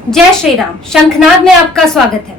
जय श्री राम। शंखनाद में आपका स्वागत है।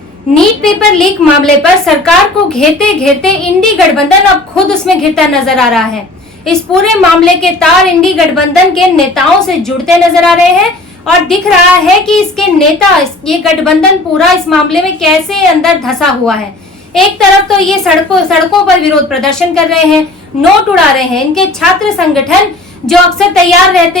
नीट पेपर लीक मामले पर सरकार को घेरते घेरते इंडी गठबंधन अब खुद उसमें घिरता नजर आ रहा है। इस पूरे मामले के तार इंडी गठबंधन के नेताओं से जुड़ते नजर आ रहे हैं और दिख रहा है कि इसके नेता, ये गठबंधन पूरा इस मामले में कैसे अंदर धंसा हुआ है। एक तरफ तो ये सड़कों पर विरोध प्रदर्शन कर रहे हैं, नोट उड़ा रहे हैं। इनके छात्र संगठन जो अक्सर तैयार रहते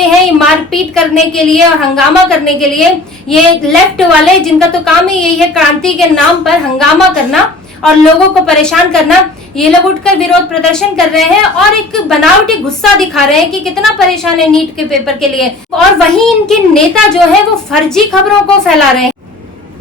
हैं मारपीट करने के लिए और हंगामा करने के लिए, ये लेफ्ट वाले जिनका तो काम ही यही है क्रांति के नाम पर हंगामा करना और लोगों को परेशान करना, ये लोग उठकर विरोध प्रदर्शन कर रहे हैं और एक बनावटी गुस्सा दिखा रहे हैं कि कितना परेशान है नीट के पेपर के लिए। और वहीं इनके नेता जो है वो फर्जी खबरों को फैला रहे हैं।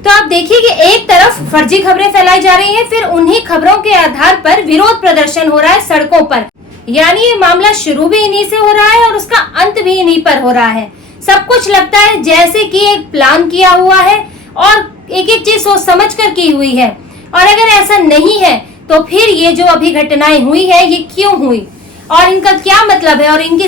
तो आप देखिए कि एक तरफ फर्जी खबरें फैलाई जा रही हैं, फिर उन्हीं खबरों के आधार पर विरोध प्रदर्शन हो रहा है सड़कों पर। यानी ये मामला शुरू भी इन्हीं से हो रहा है और उसका अंत भी इन्हीं पर हो रहा है। सब कुछ लगता है जैसे कि एक प्लान किया हुआ है और एक एक चीज सोच समझ कर की हुई है। और अगर ऐसा नहीं है तो फिर ये जो अभी घटनाएं हुई है ये क्यों हुई और इनका क्या मतलब है और इनकी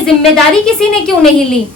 जिम्मेदारी किसी ने क्यों नहीं ली।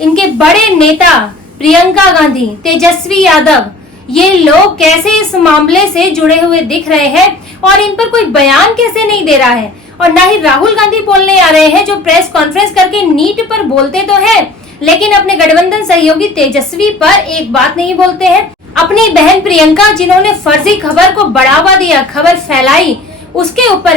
इनके बड़े नेता प्रियंका गांधी, तेजस्वी यादव, ये लोग कैसे इस मामले से जुड़े हुए दिख रहे हैं और इन पर कोई बयान कैसे नहीं दे रहा है। और ना ही राहुल गांधी बोलने आ रहे हैं, जो प्रेस कॉन्फ्रेंस करके नीट पर बोलते तो है लेकिन अपने गठबंधन सहयोगी तेजस्वी पर एक बात नहीं बोलते हैं। अपनी बहन प्रियंका जिन्होंने फर्जी खबर को बढ़ावा दिया, खबर फैलाई, उसके ऊपर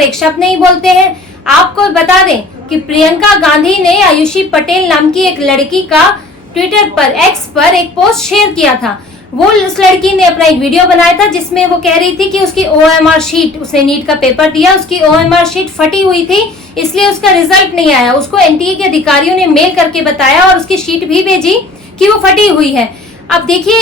एक शब्द नहीं बोलते हैं। आपको बता दें कि प्रियंका गांधी ने आयुषी पटेल नाम की एक लड़की का ट्विटर पर, एक्स पर एक पोस्ट शेयर किया था। वो उस लड़की ने अपना एक वीडियो बनाया था जिसमें वो कह रही थी कि उसकी OMR शीट, उसने नीट का पेपर दिया, उसकी OMR शीट फटी हुई थी इसलिए उसका रिजल्ट नहीं आया। उसको NTA के अधिकारियों ने मेल करके बताया और उसकी शीट भी भेजी कि वो फटी हुई है। अब देखिए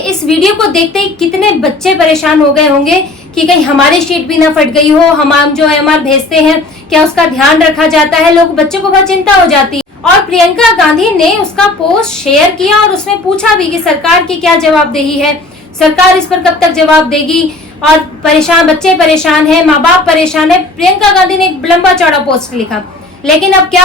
इस वीडियो को देखते ही कितने बच्चे परेशान हो गए होंगे कि कहीं हमारी शीट भी ना फट गई हो, हम जो OMR भेजते हैं क्या उसका ध्यान रखा जाता है। लोग, बच्चों को बहुत चिंता हो जाती है। और प्रियंका गांधी ने उसका पोस्ट शेयर किया और उसमें पूछा भी कि सरकार की क्या जवाबदेही है, सरकार इस पर कब तक जवाब देगी और परेशान, बच्चे परेशान हैं, माँ बाप परेशान है। प्रियंका गांधी ने एक लंबा चौड़ा पोस्ट लिखा। लेकिन अब क्या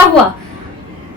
हुआ,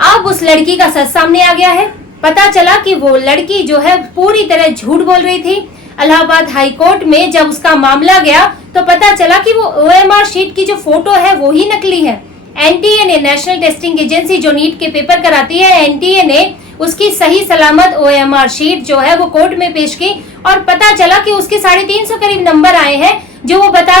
अब उस लड़की का सच सामने आ गया है। पता चला कि वो लड़की जो है पूरी तरह झूठ बोल रही थी। इलाहाबाद हाई कोर्ट में जब उसका मामला गया तो पता चला कि वो OMR शीट की जो फोटो है वो ही नकली है। NTA ने, नेशनल टेस्टिंग एजेंसी जो नीट के पेपर कराती है, NTA ने उसकी सही सलामत OMR शीट जो है वो कोर्ट में पेश की और पता चला कि उसके 350 करीब नंबर आए हैं जो वो बता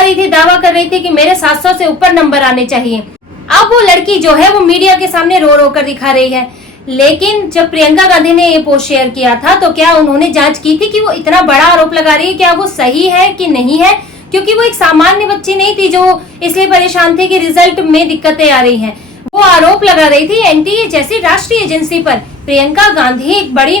रही थी, दावा कर रही थी कि मेरे 700 से ऊपर नंबर आने चाहिए। अब वो लड़की जो है वो मीडिया के सामने रो रो कर दिखा रही है। लेकिन जब प्रियंका गांधी ने ये पोस्ट शेयर किया था तो क्या उन्होंने जांच की थी कि वो इतना बड़ा आरोप लगा रही है, क्या वो सही है कि नहीं है? क्योंकि वो एक सामान्य बच्ची नहीं थी जो इसलिए परेशान थी कि रिजल्ट में दिक्कतें आ रही हैं। वो आरोप लगा रही थी NTA जैसी राष्ट्रीय एजेंसी पर। प्रियंका गांधी एक बड़ी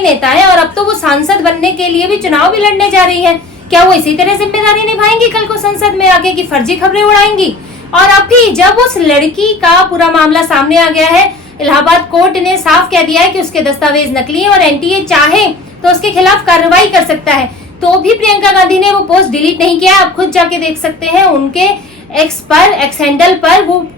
नेता है और अब तो वो सांसद बनने के लिए भी चुनाव भी लड़ने जा रही है। क्या वो इसी तरह जिम्मेदारी निभाएंगी कल को संसद में आके कि फर्जी खबरें उड़ाएंगी? और अभी जब उस लड़की का पूरा मामला सामने आ गया है, इलाहाबाद कोर्ट ने साफ कह दिया है कि उसके दस्तावेज नकली है और NTA चाहे तो उसके खिलाफ कार्रवाई कर सकता है। तो भी प्रियंका गांधी ने वो पोस्ट डिलीट नहीं किया। आप खुद जाके देख सकते हैं, उनके एक्स हैंडल पर वो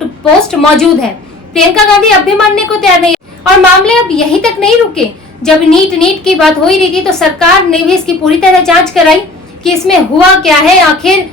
पोस्ट मौजूद है। प्रियंका गांधी अब भी मानने को तैयार नहीं है और मामले अब यहीं तक नहीं रुके। जब नीट की बात हो ही रही थी तो सरकार ने भी इसकी पूरी तरह जांच कराई कि इसमें हुआ क्या है, आखिर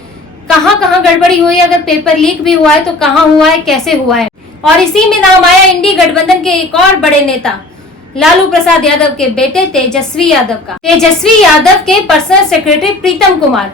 कहाँ कहाँ गड़बड़ी हुई, अगर पेपर लीक भी हुआ है तो कहाँ हुआ है, कैसे हुआ है। और इसी में नाम आया इंडी गठबंधन के एक और बड़े नेता लालू प्रसाद यादव के बेटे तेजस्वी यादव का। तेजस्वी यादव के पर्सनल सेक्रेटरी प्रीतम कुमार,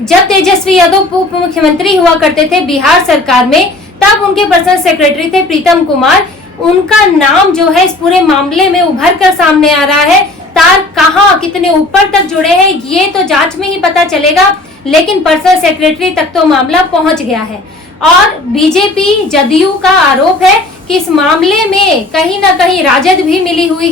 जब तेजस्वी यादव उप मुख्यमंत्री हुआ करते थे बिहार सरकार में, तब उनके पर्सनल सेक्रेटरी थे प्रीतम कुमार। उनका नाम जो है इस पूरे मामले में उभर कर सामने आ रहा है। तार कहाँ कितने ऊपर तक जुड़े हैं ये तो जांच में ही पता चलेगा, लेकिन पर्सनल सेक्रेटरी तक तो मामला पहुंच गया है। और बीजेपी जदयू का आरोप है कि इस मामले में कहीं ना कहीं राजद भी मिली हुई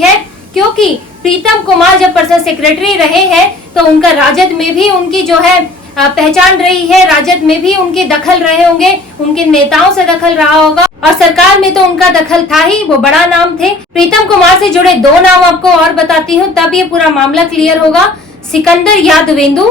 है, क्योंकि प्रीतम कुमार जब पर्सनल सेक्रेटरी रहे हैं तो उनका राजद में भी उनकी जो है पहचान रही है, राजद में भी उनके दखल रहे होंगे, उनके नेताओं से दखल रहा होगा और सरकार में तो उनका दखल था ही, वो बड़ा नाम थे। प्रीतम कुमार से जुड़े 2 नाम आपको और बताती हूँ, तब ये पूरा मामला क्लियर होगा। सिकंदर यादवेंदु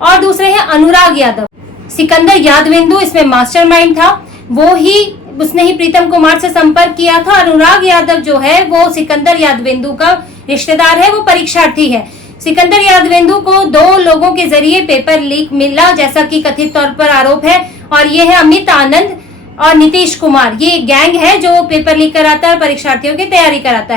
और दूसरे हैं अनुराग यादव। सिकंदर यादवेंदु इसमें मास्टरमाइंड था, वो ही, उसने ही प्रीतम कुमार से संपर्क किया था। अनुराग यादव जो है वो सिकंदर यादवेंदु का रिश्तेदार है, वो परीक्षार्थी है। सिकंदर यादवेंदु को 2 लोगों के जरिए पेपर लीक मिला, जैसा कि कथित तौर पर आरोप है। और ये है अमित आनंद और नीतीश कुमार। ये गैंग है जो पेपर लीक कराता है और परीक्षार्थियों की तैयारी कराता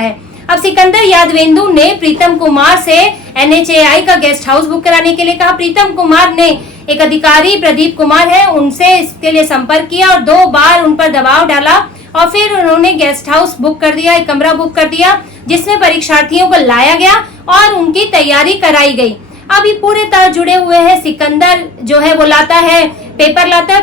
है। अब सिकंदर यादवेंदु ने प्रीतम कुमार से NHAI का गेस्ट हाउस बुक कराने के लिए कहा। प्रीतम कुमार ने एक अधिकारी प्रदीप कुमार है, उनसे इसके लिए संपर्क किया और 2 बार उन पर दबाव डाला और फिर उन्होंने गेस्ट हाउस बुक कर दिया, एक कमरा बुक कर दिया, जिसमें परीक्षार्थियों को लाया गया और उनकी तैयारी कराई गई। अब ये पूरे तार जुड़े हुए हैं। सिकंदर जो है वो लाता है, पेपर लाता है,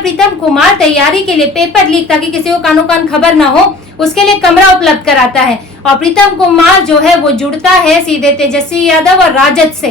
प्रीतम कुमार तैयारी के लिए पेपर लीक, ताकि किसी को कानो कान खबर ना हो, उसके लिए कमरा उपलब्ध कराता है। और प्रीतम कुमार जो है वो जुड़ता है सीधे तेजस्वी यादव और राजद से।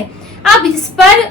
अब इस पर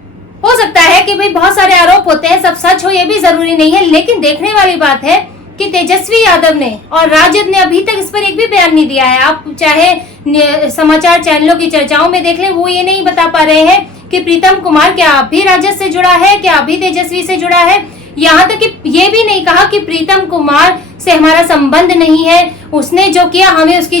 हो सकता है कि भाई बहुत सारे आरोप होते हैं, सब सच हो ये भी जरूरी नहीं है, लेकिन देखने वाली बात है कि तेजस्वी यादव ने और राजद ने अभी तक इस पर एक भी बयान नहीं दिया है। आप चाहे समाचार चैनलों की चर्चाओं में देख लें, वो ये नहीं बता पा रहे हैं कि प्रीतम कुमार क्या अभी राजद से जुड़ा है, क्या अभी तेजस्वी से जुड़ा है। यहाँ तक कि ये भी नहीं कहा कि प्रीतम कुमार से हमारा संबंध नहीं है, उसने जो किया हमें उसकी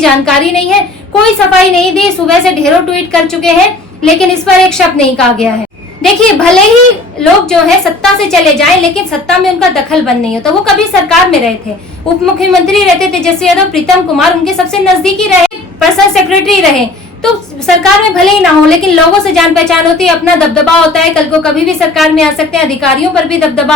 जानकारी नहीं है। कोई सफाई नहीं दी, सुबह से ढेरों ट्वीट कर चुके हैं, लेकिन इस पर एक शब्द नहीं कहा गया है। देखिए, भले ही लोग जो है सत्ता से चले जाएं, लेकिन सत्ता में उनका दखल बंद नहीं होता। वो कभी सरकार में रहे थे, उप मुख्यमंत्री रहते तेजस्वी यादव, प्रीतम कुमार उनके सबसे नजदीकी रहे, पर्सनल सेक्रेटरी रहे। तो सरकार में भले ही ना हो, लेकिन लोगों से जान पहचान होती है, अपना दबदबा होता है, कल को कभी भी सरकार में आ सकते हैं, अधिकारियों पर भी दबदबा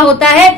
होता है,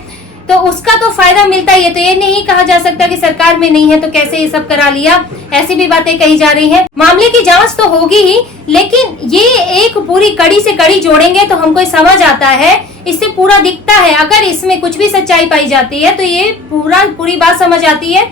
तो उसका तो फायदा मिलता ही है। तो ये नहीं कहा जा सकता कि सरकार में नहीं है तो कैसे ये सब करा लिया, ऐसी भी बातें कही जा रही हैं। मामले की जांच तो होगी ही, लेकिन ये एक पूरी कड़ी से कड़ी जोड़ेंगे तो हमको समझ आता है, इससे पूरा दिखता है। अगर इसमें कुछ भी सच्चाई पाई जाती है तो ये पूरी बात समझ आती है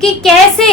कि कैसे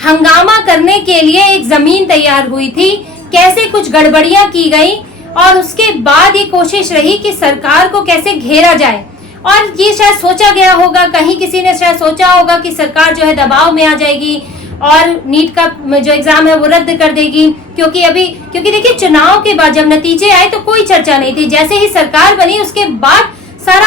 हंगामा करने के लिए एक जमीन तैयार हुई थी, कैसे कुछ गड़बड़ियां की गई और उसके बाद ये कोशिश रही कि सरकार को कैसे घेरा जाए। और ये शायद सोचा गया होगा, कहीं किसी ने शायद सोचा होगा कि सरकार जो है दबाव में आ जाएगी और नीट का जो एग्जाम है वो रद्द कर देगी, क्योंकि देखिए चुनाव के बाद जब नतीजे आए तो कोई चर्चा नहीं थी। जैसे ही सरकार बनी उसके बाद सारा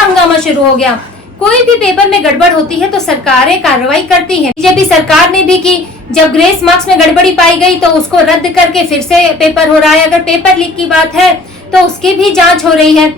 हंगामा शुरू हो गया। कोई भी पेपर में गड़बड़ होती है तो सरकारें कार्रवाई करती हैं। बीजेपी सरकार ने भी की, जब ग्रेस मार्क्स में गड़बड़ी पाई गई तो उसको रद्द करके फिर से पेपर हो रहा है। अगर पेपर लीक की बात है तो उसकी भी जांच हो रही है।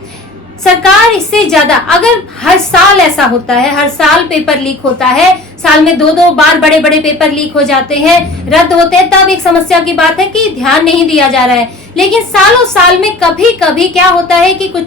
सरकार इससे ज्यादा, अगर हर साल ऐसा होता है, हर साल पेपर लीक होता है, साल में 2-2 बार बड़े बड़े पेपर लीक हो जाते हैं, रद्द होते हैं, तब एक समस्या की बात है कि ध्यान नहीं दिया जा रहा है। लेकिन सालों साल में कभी कभी क्या होता है कि कुछ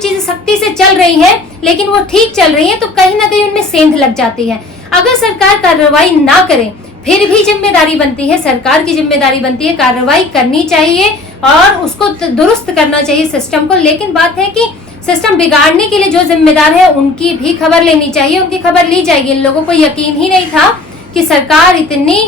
चीजें सख्ती से चल रही है, लेकिन वो ठीक चल रही है, तो कहीं ना कहीं उनमें सेंध लग जाती है। अगर सरकार कार्रवाई ना करे फिर भी जिम्मेदारी बनती है, सरकार की जिम्मेदारी बनती है, कार्रवाई करनी चाहिए और उसको दुरुस्त करना चाहिए सिस्टम को। लेकिन बात है कि सिस्टम बिगाड़ने के लिए जो जिम्मेदार है उनकी भी खबर लेनी चाहिए, उनकी खबर ली जाएगी। इन लोगों को यकीन ही नहीं था कि सरकार इतनी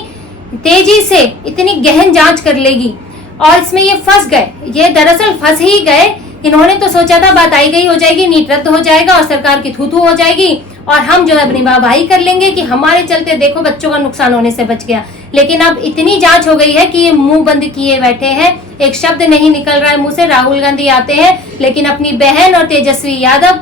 तेजी से इतनी गहन जांच कर लेगी और इसमें ये फंस गए। ये दरअसल फंस ही गए। इन्होंने तो सोचा था बात आई गई हो जाएगी, नीट रद्द हो जाएगा और सरकार की थू-थू हो जाएगी और हम जो है अपनी वाहवाही कर लेंगे कि हमारे चलते देखो बच्चों का नुकसान होने से बच गया। लेकिन अब इतनी जांच हो गई है कि ये मुंह बंद किए बैठे हैं, एक शब्द नहीं निकल रहा है मुंह से। राहुल गांधी आते हैं लेकिन अपनी बहन और तेजस्वी यादव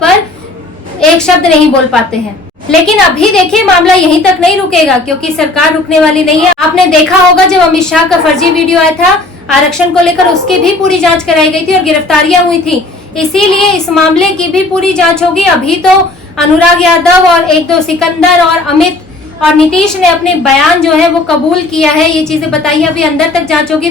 पर एक शब्द नहीं बोल पाते हैं। लेकिन अभी देखिए मामला यहीं तक नहीं रुकेगा, क्योंकि सरकार रुकने वाली नहीं है। आपने देखा होगा जब अमित शाह का फर्जी वीडियो आया था आरक्षण को लेकर, उसकी भी पूरी जांच कराई गई थी और गिरफ्तारियां हुई थी। इसीलिए इस मामले की भी पूरी जांच होगी। अभी तो अनुराग यादव और 1-2 सिकंदर और अमित और नीतीश ने अपने बयान जो है वो कबूल किया है, ये चीजें बताई है। अभी अंदर तक जांच होगी।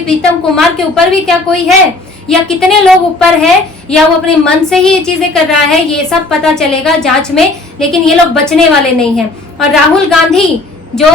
प्रीतम कुमार के ऊपर भी क्या कोई है या कितने लोग ऊपर है या वो अपने मन से ही ये चीजें कर रहा है, ये सब पता चलेगा जांच में। लेकिन ये लोग बचने वाले नहीं हैं। और राहुल गांधी जो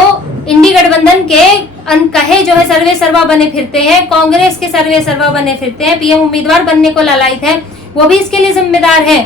इंडी गठबंधन के अनकहे जो है सर्वे सर्वा बने फिरते हैं, कांग्रेस के सर्वे सर्वा बने फिरते हैं, पीएम उम्मीदवार बनने को लालायित है, वो भी इसके लिए जिम्मेदार है।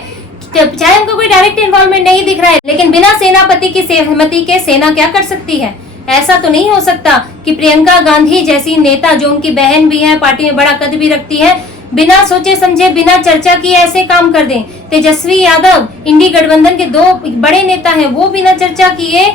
चाहे उनको कोई डायरेक्ट इन्वॉल्वमेंट नहीं दिख रहा है, लेकिन बिना सेनापति की सहमति के सेना क्या कर सकती है? ऐसा तो नहीं हो सकता कि प्रियंका गांधी जैसी नेता, जो उनकी बहन भी है, पार्टी में बड़ा कद भी रखती है, बिना सोचे समझे बिना चर्चा किए ऐसे काम कर दें। तेजस्वी यादव इंडी गठबंधन के 2 बड़े नेता हैं, वो बिना चर्चा किए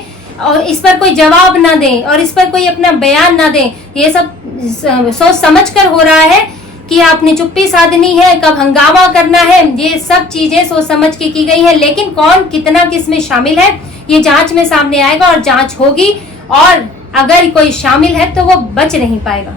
और इस पर कोई जवाब ना दें और इस पर कोई अपना बयान ना दें। ये सब सोच समझ कर हो रहा है कि आपने चुप्पी साधनी है, कब हंगामा करना है, ये सब चीजें सोच समझ के की गई है। लेकिन कौन कितना किसमें शामिल है ये जांच में सामने आएगा और जांच होगी, और अगर कोई शामिल है तो वो बच नहीं पाएगा।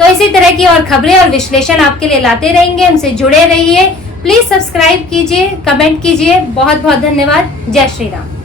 तो इसी तरह की और खबरें और विश्लेषण आपके लिए लाते रहेंगे। हमसे जुड़े रहिए, प्लीज सब्सक्राइब कीजिए, कमेंट कीजिए। बहुत बहुत धन्यवाद। जय श्री राम।